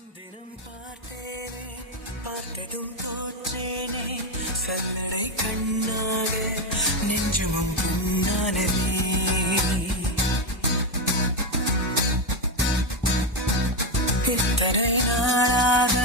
முன்தினம் பார்த்தேனே, பார்த்ததும் தோற்றேனே, சல்லடை கண்ணாக நெஞ்சமும் புண்ணானதே. இத்தனை நாளாக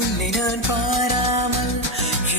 உன்னை நான் பாராமல்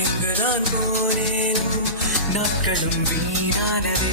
எங்குதான் போனேனோ, நாட்களும் வீணானதே.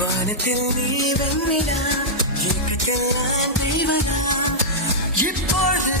வானத்தில் நீ வெண்ணிலா, ஏக்கத்தில் நான் தெய்வனா. இப்பொழுது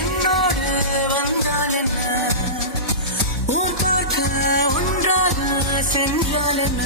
என்னோடு வந்தால் என்ன, உன் பார்க்க ஒன்றாக சென்றால் என்ன.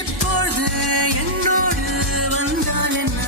இப்பொழுது என்னோடு வந்தால் என்ன,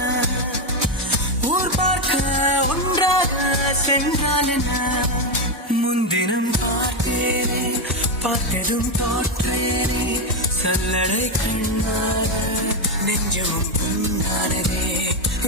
ஊர் பார்க்க ஒன்றாக சென்றால் என்ன. முன்தினம் பார்த்தேனே, பார்த்ததும் தோற்றேனே, சல்லடை கண்ணாக நெஞ்சமும் புண்ணானதே.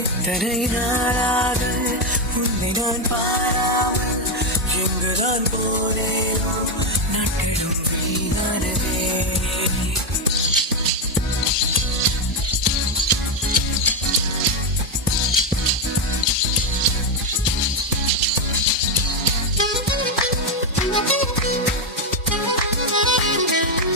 இத்தனை நாளாக உன்னை நான் பாராமல் எங்குதான் போனேனோ, நாட்களும் வீணானதே.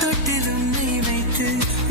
தொட்டில் உன்னை வைத்து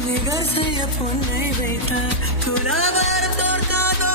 நிகர் செய்ய பொன்னை வைத்தார். துலாபார தோர்த்தாதோ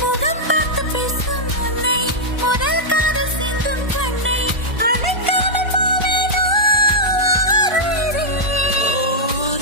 முகம் பார்த்து பேசும் உன்னை, முதல் காதல் சிந்தும் கண்ணை நினைக்காமல் போவேனோ.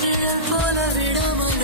நிழல் போல விடாமல்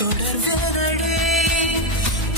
தொடர்வேனடே,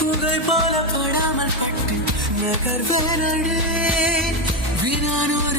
புகழ் போல படாமல் பட்டு நகர்வேனடே. வீணான ஒரு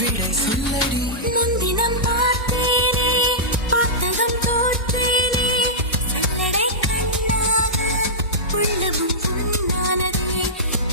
விடை சொல்லடி. முன்தினம் பார்த்தேனே, பார்த்ததும் தோற்றேனே, சல்லடை கண்ணாக உள்ளமும் புண்ணானதே.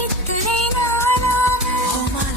இத்தனை நாளாக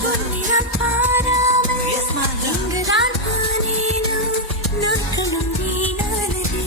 உன்னை நான் பாராமல் எங்குதான் போனேனோ, நாட்களும் வீணானதே.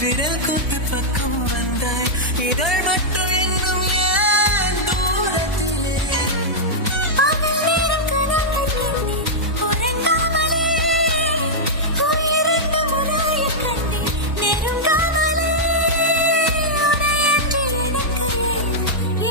விரல் கொண்டு பக்கம் வந்தாய், இதழ் மட்டும் இன்னும் ஏன் தூரத்திலே. பகல் நேரம் கனவில் கண்டேன் உறங்காமலே, இரண்டு முறையை கண்டேன் நெருங்காமலே. உனையன்று நினைக்கிறேன்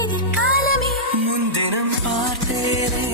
எதிர்காலமே. முன்தினம் பார்த்தேனே,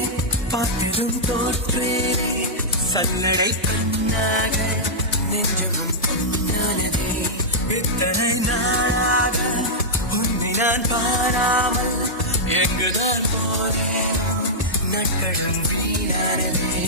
பார்த்ததும் தோற்றேனே, சல்லடை கண்ணாக நெஞ்சமும் பொன்னானதே. இத்தனை நாளாக உன்னை நான் பாராமல் எங்குதான் போனேனோ, நாட்களும் வீணானதே.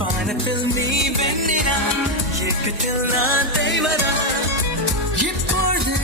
வானத்தில் நீ வெண்ணிலா, ஏக்கத்தில் நான் தெய்வனா. இப்பொழுது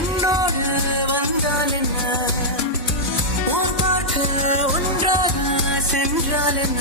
என்னோடு வந்தால் என்ன, உன் பார்க்க ஒன்றாக சென்றால் என்ன.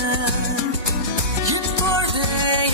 இப்பொழுது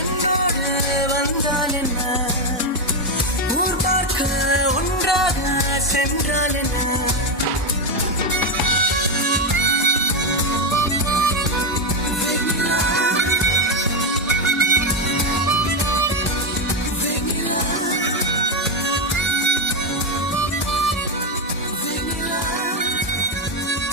என்னோடு வந்தால் என்ன, ஊர் பார்க்க ஒன்றாக சென்றால் என்ன.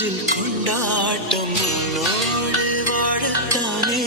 நெஞ்சில் கொண்டாட்டம் உன்னோடு வாழத்தானே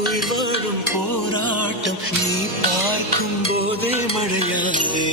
உயிர் வாழும் போராட்டம் நீ பார்க்கும் போதே மழையாவே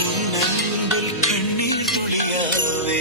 உன் அன்பில் கண்ணீர் துளியாவே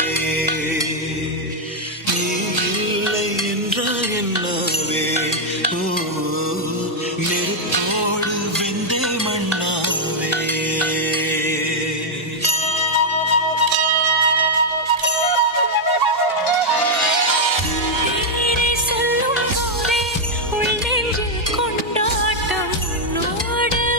நீ இல்லை என்றால் என்னாவே நெருப்போடு வெந்தே மண்ணாவே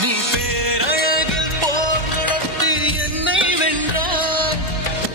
நீ பேரழகில் போர் நடத்தி என்னை வென்றார்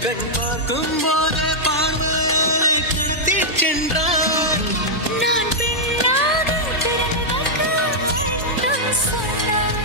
கண் பார்க்கும் போது பார்வை திருத்தி சென்றார் நான் பெண்ணாக பிறந்ததற்கு சொன்னார்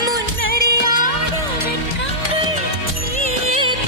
முன்னறியாத வெட்கங்கள் நீ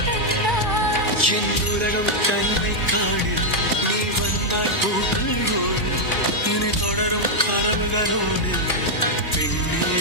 தந்தார் என் உலகம் கண்ணை காடு நீ வந்தால் பூக்களோடு இனி தொடரும் கனவுகளோடு பெண்ணே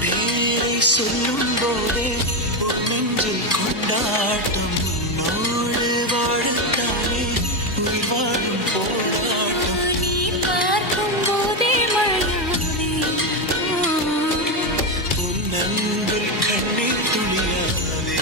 பேரை சொல்லும் போதே உன் நெஞ்சில் கொண்டாட்டம் உன்னோடு வாழத்தானே உயிர் வாழும் போராட்டம் நீ பார்க்கும் போதே மழையாவே உன் அன்பில் கண்ணீர் துளியாவே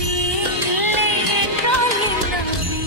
நீ இல்லை என்றால் என்னாவே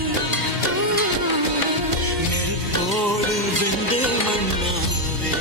நெருப்போடு வெந்தே மண்ணாவே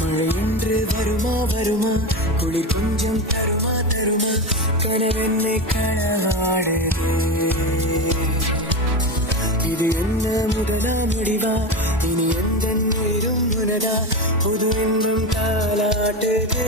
மழை என்று வருமா வருமா, குளிர் கொஞ்சம் தருமா தருமா, கனவென்னை களவாடுது. இது என்ன முதலா முடிவா, இனி எந்த உயிரும் உனதா, புது இன்பம் தாலாட்டுது.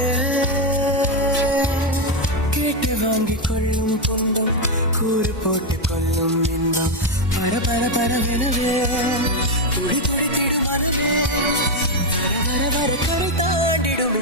கேட்டு வாங்கிக் கொள்ளும் துன்பம், கூறு போட்டு கொள்ளும் இன்பம், பர பர பரவெனவே துடி துடித்திடும் மனமே, வர வர வர கரை தாண்டிடும்.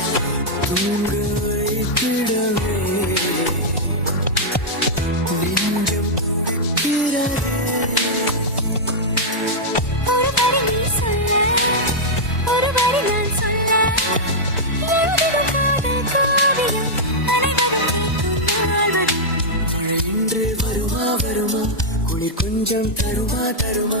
குளிர் கொஞ்சம் தருமா தருமா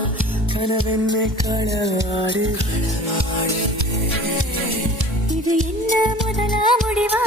கனவென்னை களவாடு இது என்ன முதலா முடிவா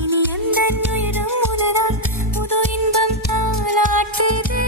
இனி அந்த உயிரும் முதலா புது இன்பம் தாளாட்டுது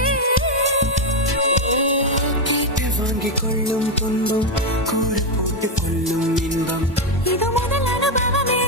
வாங்கிக் கொள்ளும் துன்பம் கூறு போட்டு கொள்ளும் இன்பம் இது முதல் அனுபவமே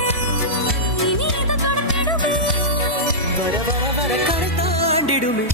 இனி இது தொடர்ந்திடுமே வர வர வர கரை தாண்டிடுமே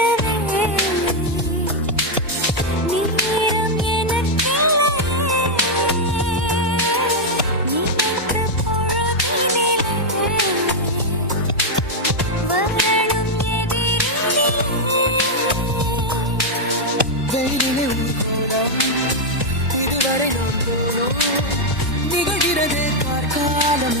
நிகழ்கிறது கார்காலம்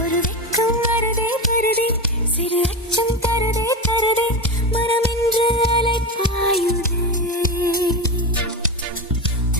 ஒரு வெக்கம் வருதே வருதே சிறு அச்சம் தருதே தருதே மனமென்று அலைப்பாயுதே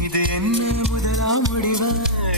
இது என்ன முதலாம் முடிவா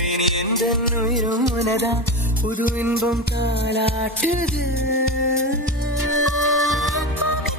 இனி எந்த உயிரும் உனதா புது இன்பம் தாளாட்டுது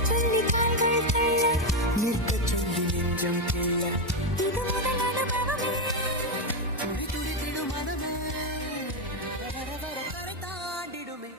சொல்லி கால்கள் தள்ள நிற்க சொல்லி நெஞ்சம் கிள்ள இது முதல் அனுபவமே துடி துடித்திடும் மனமே வர வர கரை தாண்டிடுமே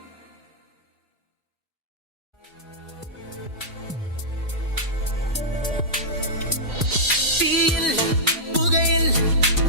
தீயில்லை புகையில்லை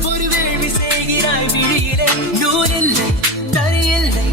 ஒரு வேள்வி செய்கிறாய் விழியிலே நூலில்லை தரையில்லை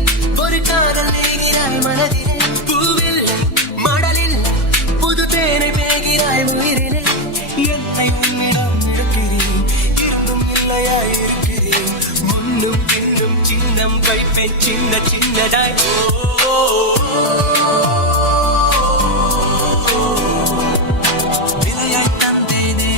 ஒரு காதல் நெய்கிறாய் மனதிலே பூவில்லை மடலில்லை புது தேனை பேகிறாய் உயிரிலே என்னை உன்னிடம் இருக்கிறேன் இருந்தும் இல்லையாய் இருக்கிறேன் முன்னும் பின்னும் சின்னம் வைப்பேன் சின்ன சின்னதாய் விலையாய் தந்தேனே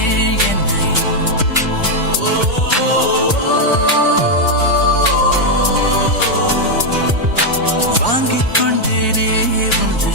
என்னை வாங்கிக் கொண்டேனே உன்னை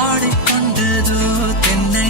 ஆடிக்கொண்டதோ தென்னை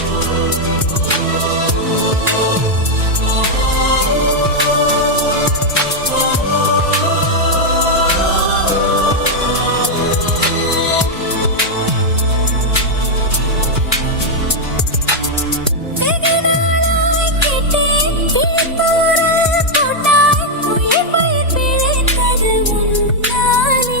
வெகுநாளாய் கேட்டேன் விழிப்போரல் போட்டாய் உயிர் பயிர் பிழைத்தது உன்னாலே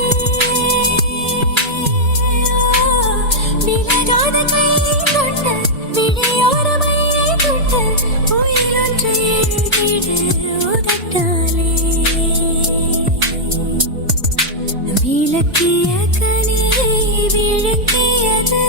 விலகாத கையை தொட்ட விழியோர மையை தொட்ட உயிர் ஒன்றை எழுதிடு உதட்டாலே விளக்கிய கனியை விழுங்கியது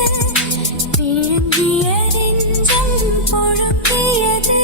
விழுங்கிய நெஞ்சம் பொழுங்கியது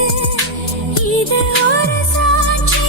இது ஒரு சாட்சி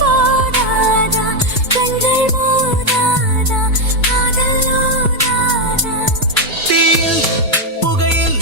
போதாதா கண்கள் மோதாதா காதல் ஓதாதா தீயில் புகையில்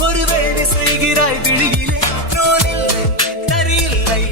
ஒரு வேள்வி செய்கிறாய் விழியிலே ரோலில்லை தரியில்லை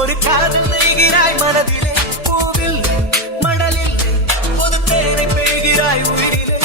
ஒரு காதல் நெய்கிறாய் மனதிலே பூவில்லை மடலில்லை பொது தேனை பெய்கிறாய் உயிரிலே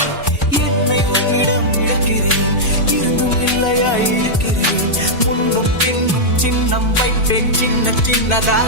என்னை உன்னிடம் இழக்கிறேன் இருந்தும் இல்லையாய் இருக்கிறேன் முன்னும் பின்னும் சின்னம் வைப்பேன் சின்ன சின்னதா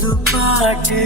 புது பாட்டு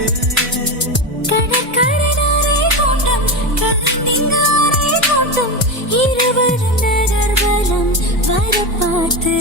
கடற்கரையாரே தோட்டம் கலந்திங்காரே தோட்டம் இருவரும் நகர்வலம் வரப்பார்த்து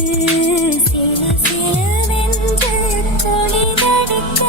சில சிலவென்று தொலை தடுக்க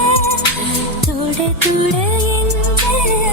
தொட தொட என்று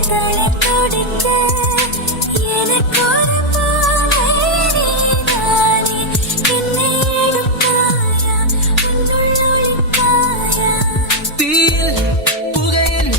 தலை கொடுக்க எனக்கு ஒரு போலை நீதானே என்னை எடுத்தாயா உன்னுள் ஒளித்தாயா தீயில் புகையில்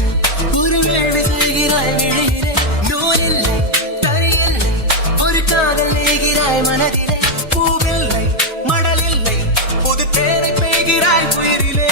ஒரு வேலை செய்கிறாய் விழியிலே நோயில்லை தரியில்லை ஒரு காதல் நேகிறாய் மனதிலே பூவில்லை மடலில்லை புது தேனை பெய்கிறாய் உயிரிலே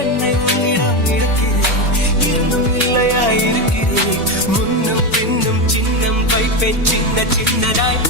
என்னை உன்னிடம் இருக்கிறேன் இருந்தும் இல்லையா இருக்கிறேன் முன்னும் பின்னும் சின்னம் வைப்பேன் சின்ன சின்னதாய்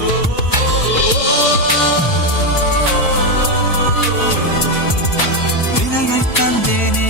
விலையை தந்தேனே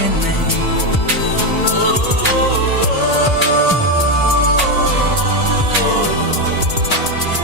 என்னை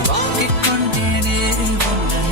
வாங்கிக் கொண்டேனே உன்னை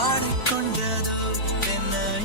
ஆடிக்கொண்டதோ என்னை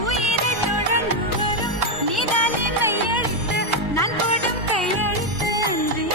உயிரை தொடர்ந்து வரும் நீதானே கையெழுத்து நான் போடும் கையெழுத்து அன்றே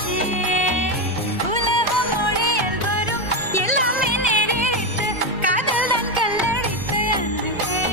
உலகம் மொழியில் வரும் எல்லாமே நேரெழுத்து காதல் தான் கல்லழித்து அன்றே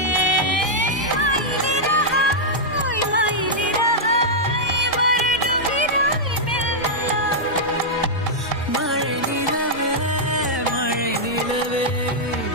மயிலிறகாய் மயிலிறகாய் வருடும் விராய் மெல்லாம் மழை நிலவே மழை நிலவே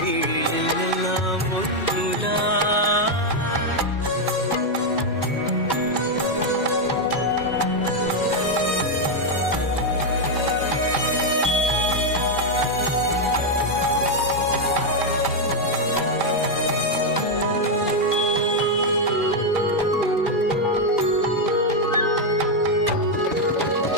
விழியெல்லாம் ஒன்றுலா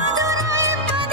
மதுராய்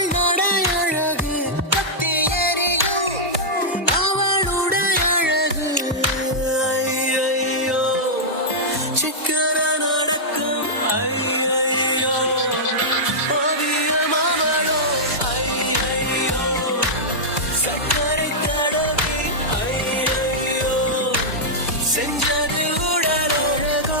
செஞ்சது உடல் அழகோ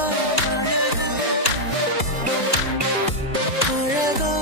அழகோ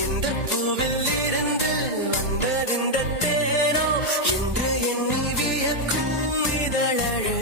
எந்த பூவில் இருந்து வந்ததிந்த தேனோ என்று எண்ணி வியக்கும் இதழழகு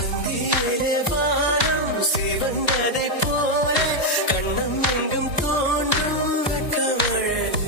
அங்கே வானம் சிவந்ததைப் போல கண்ணம் எங்கும் தோன்றும் வெட்கமழகு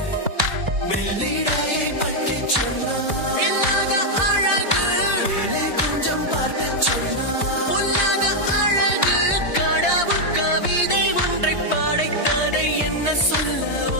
வெள்ளிடையை பற்றி சொன்னார் இல்லாத அழகு வேலை கொஞ்சம் பார்த்து சொன்னார் பொல்லாத அழகு கடவுள் கவிதை ஒன்றை படைத்ததை என்ன சொல்லவோ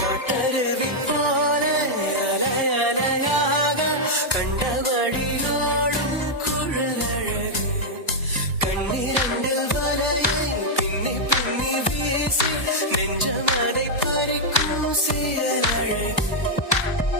கட்டருவி போல அலையலையாக கண்டபடியோடும் குழலழகு கண்ணிரண்டு வரையை பின்னி பின்னி வீசி நெஞ்சமதை பறிக்கும் சீரழகு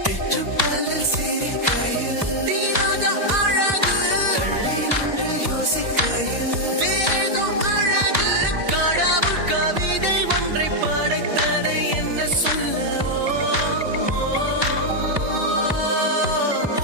தெற்றுப்பல்லில் சிரிக்கையில் தீராத அழகு தள்ளி நின்று யோசிக்கையில் வேறேதோ அழகு கடவுள் கவிதை ஒன்றை படைத்ததை என்ன சொல்லவோ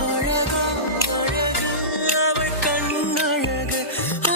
அழகோ அழகு அவள் கண்ணழகு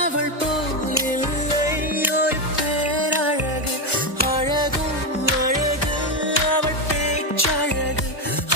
அவள் போல் இல்லை ஒரு பேரழகு அழகும் அழகு அவள் பேச்சழகு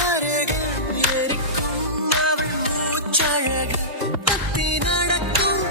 அருகில் எரிக்கும் அவள் மூச்சழகு கத்தி நடக்கும்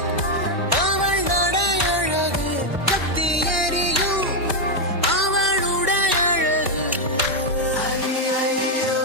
அவள் நடையழகு கத்தி எரியும் அவளுடைய அழகு ஐயோ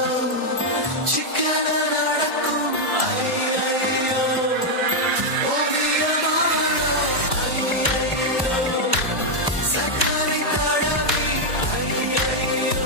சிக்கன நடக்கும் ஐயோ ஓவியமாவளோ ஐயோ சக்கரை தடவி ஐயோ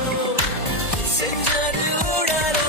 செஞ்சது உடலோ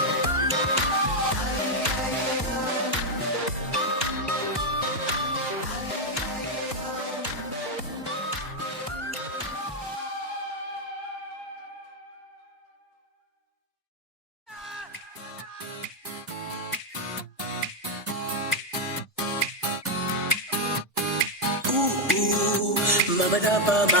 Mama mama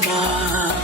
mama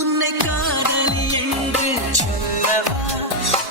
உன்னை காதலி என்று சொல்லவா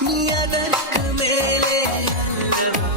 நீ அதற்கு மேலே அல்லவா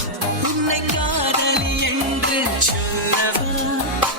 உன்னை காதலி என்று சொல்லவா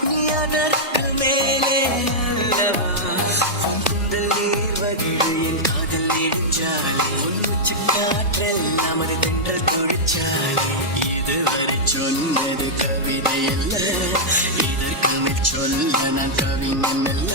நீ அதற்கு மேலே அல்லவா உந்தல் நீர் வகிடு என் காதல் நெடுஞ்சாலை உன்னுச்சு காற்றல் நமது தென்றல் தொழிற்சாலை இதுவரை சொன்னது கவிதை அல்ல இதற்கு மேல் சொல்ல நான் கவிஞன் அல்ல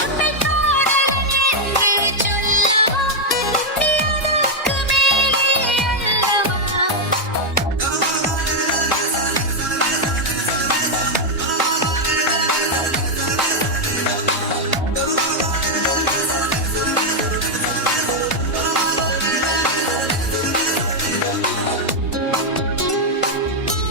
உன்னை காதலி என்று சொல்லவா நீ அதற்கு மேலே அல்லவா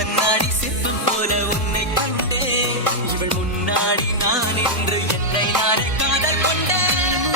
கண்ணாடி சிற்பம் போல உன்னை கண்டேன். இவள் முன்னாடி நான் என்று என்னை நானே காதல் கொண்டேன்.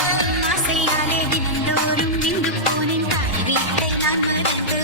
ஆசையாலே தினந்தோறும் நின்று போனேன். தாய் வீட்டை நான் மறந்து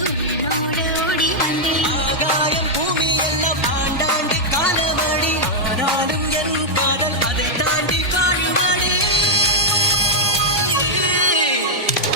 உன்னோடு ஓடி வந்தேன். ஆகாயம் பூமி எல்லாம் ஆண்டாண்டு காலமடி. ஆனாலும் என் காதல் அதை தாண்டி காணுமடி.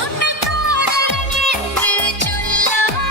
உன்னை காதலன் என்று சொல்லவா?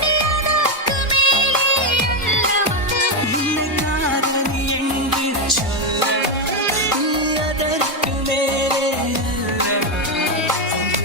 நீ அதற்கு மேலே அல்லவா? உன்னை காதலி என்று சொல்ல நீ அதற்கு மேலே அல்லவா?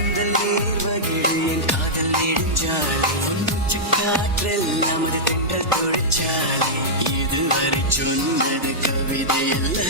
இந்த நேர்வகிடு என் காதல் நெடுஞ்சாலை. மூச்சு காற்றெல்லாம் ஒரு தென்றல் தொழிற்சாலை. இதுவரை சொன்னது கவிதை அல்ல,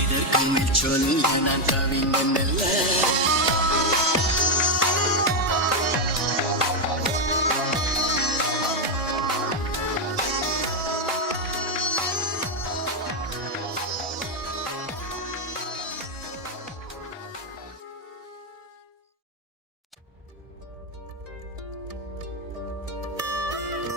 இதற்கு மேல் சொல்ல நான் கவிஞன் அல்ல.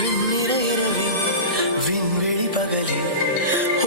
வெண்ணிற இரவில், விண்வெளி பகலில்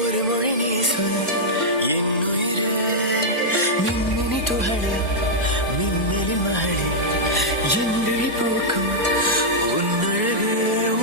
ஒரு மொழி நீ சொல் என் உயிரே. மின்மினி துகளே, மின்னலின் மகளே, என் விழி பூக்கும் உன் அழகு.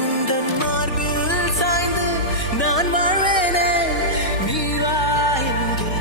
உந்தன் மார்பில் சாய்ந்து நான் வாழ்வேனே. நீ வா என்கிற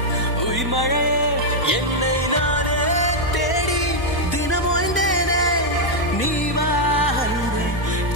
உயிர் மழை. என்னை நானே தேடி தினம் வாழ்ந்தேனே. நீ வா அன்பே,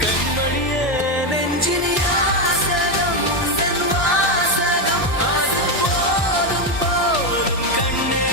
கண்மணியே, நெஞ்சில் யாசகம் உந்தன் வாசகம். அது போதும் போதும் கண்ணே,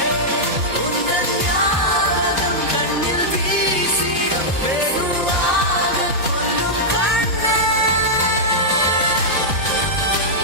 உந்தன் ஞாபகம் கண்ணில் வீசிடும் வெகுவாக கொல்லும் கண்ணே.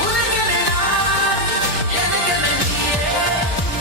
உலகென நான், எனக்கென நீயே,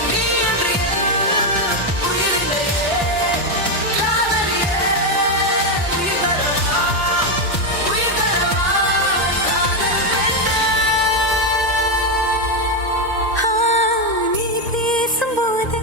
நீ என்று என் உயிரிலேயே. காதலியே, உயிர் தரவா, உயிர் தரவா, காதல் பெண்ணே. நீ பேசும்போது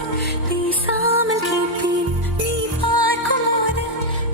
பேசாமல் கேட்பேன். நீ பார்க்கும்போது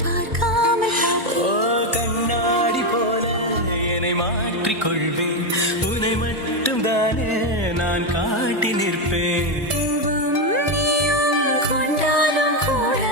பார்க்காமல் ஓ கண்ணாடி போல என்னை மாற்றிக்கொள்வேன். உன்னை மட்டும் தானே நான் காட்டி நிற்பேன். நீயும் கொண்டாலும் கூட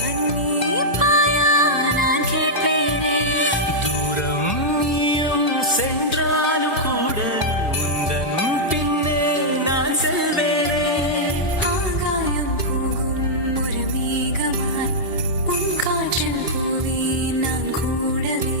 மன்னிப்பாயா நான் கேட்பேனே. தூரம் நீயும் சென்றாலும் கூட உந்தன் பின்னே நான் செல்வேனே. ஆகாயம் போகும் ஒரு மேகமாய் உன் காற்றில் போவேன் நான் கூடவே.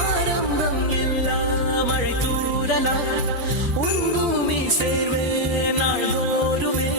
ஆரம்பம் எல்லாம் மழை தூறலா, உன் பூமி சேர்வேன் நாள்தோறுமே.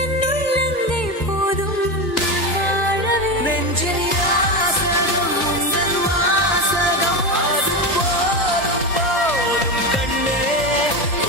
என் உள்ளங்கை போதும் நான் வாழவே. நெஞ்சில் யாசகம் உந்தன் வாசகம். அது போதும் போதும் கண்ணே,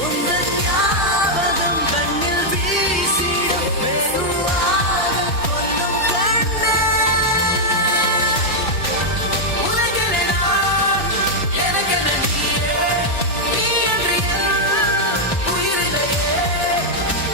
உந்தன் ஞாபகம் கண்ணில் வீசிடும் வெகுவாக கொல்லும் கண்ணே. உலகிலே நான், எனக்கென நீயே, நீ என்று என் உயிரிலேயே.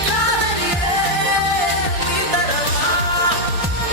காதலியே, உயிர் தரவா,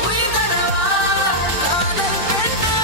உயிர் தரவா, காதல் பெண்ணே.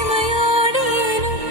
ஆய்மையோடேனும்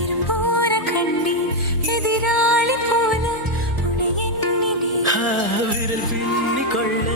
இரும்போர கண்டேன். எதிராளி போல உன்னை எண்ணினேன். விரல் பின்னிக் கொள்ள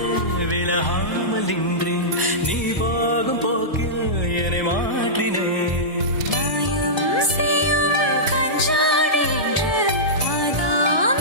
விலகாமல் நின்றேன். நீ போகும் போக்கில் என்னை மாற்றினேன். மாயம் செய்யும் கஞ்சாடி என்று வாதாம்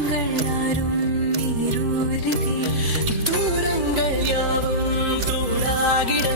பாவங்கள் யாரும் நீரூறுதே தூரங்கள் யாவும் தூளாகிட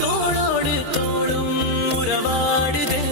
தோளோடு தோளும் உறவாடுதே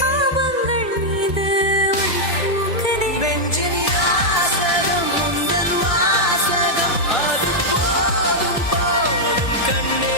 பாவங்கள் மீது உனக்குதே வெஞ்சின் யாசகம் உந்தன் வாசகம் அது போதும் போதும் கண்ணே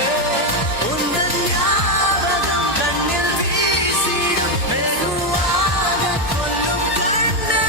உந்தன் ஞாபகம் கண்ணில் வீசிடும் மெதுவாக கொல்லும் கண்ணே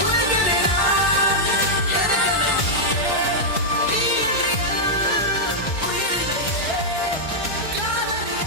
உலகிலே நான் எனக்கு நீ உயிரிலே காதலியே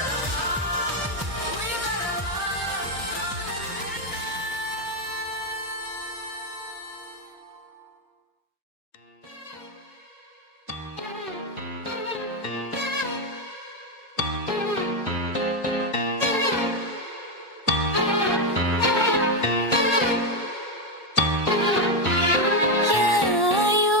யாயும்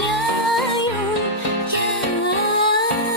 ஞாயும்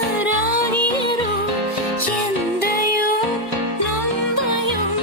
யாரானீரோ எந்தையும் நொந்தையும்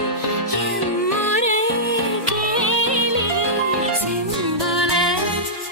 எம்முறை கேளே செம்புல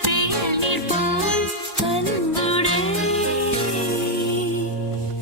தேநீர் போல் அன்புடை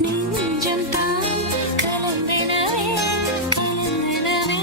நெஞ்சம் தான் கலந்தினவே கலந்தினவே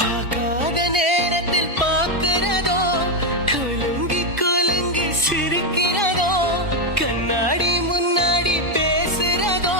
பார்க்காத நேரத்தில் பார்க்கிறதோ குலுங்கி குலுங்கி சிரிக்கிறதோ கண்ணாடி முன்னாடி பேசுறதோ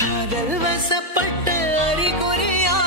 காதல் வசப்பட்ட அறிகுறியா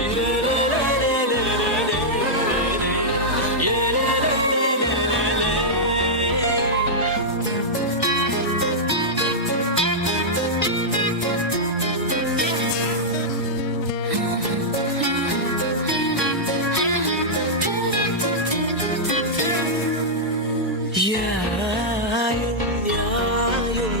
யாரும் யாரும்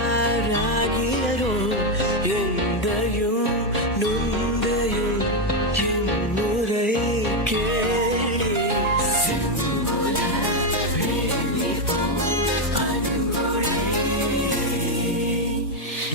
யாராகியரோ எந்தையும் நொந்தையும் எம்முறை கேளே செம்புல தேநீர் போல் அன்புடை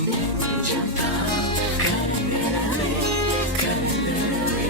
நெஞ்சம் தான் கலங்கிடவே கலங்கிடவே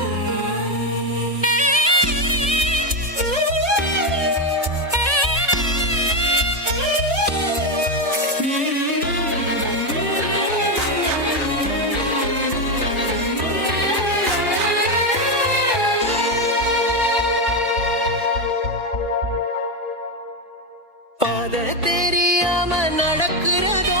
பாத தெரியாம நடக்கிறதோ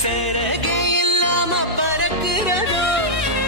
சிறகே இல்லாம பறக்கிறதோ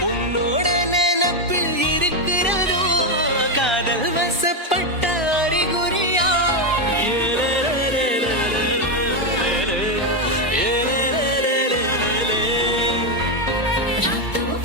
உன்னோட நினைப்பில் இருக்கிறதோ காதல் வசப்பட்ட அறிகுறியா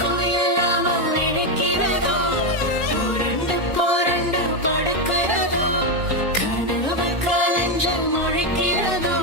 கோயிலாமல் நினைக்கிறதோ புரண்டு புரண்டு படுக்கிறதோ கனவு கலஞ்சல் முழிக்கிறதோ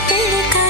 கிட்டேக்கா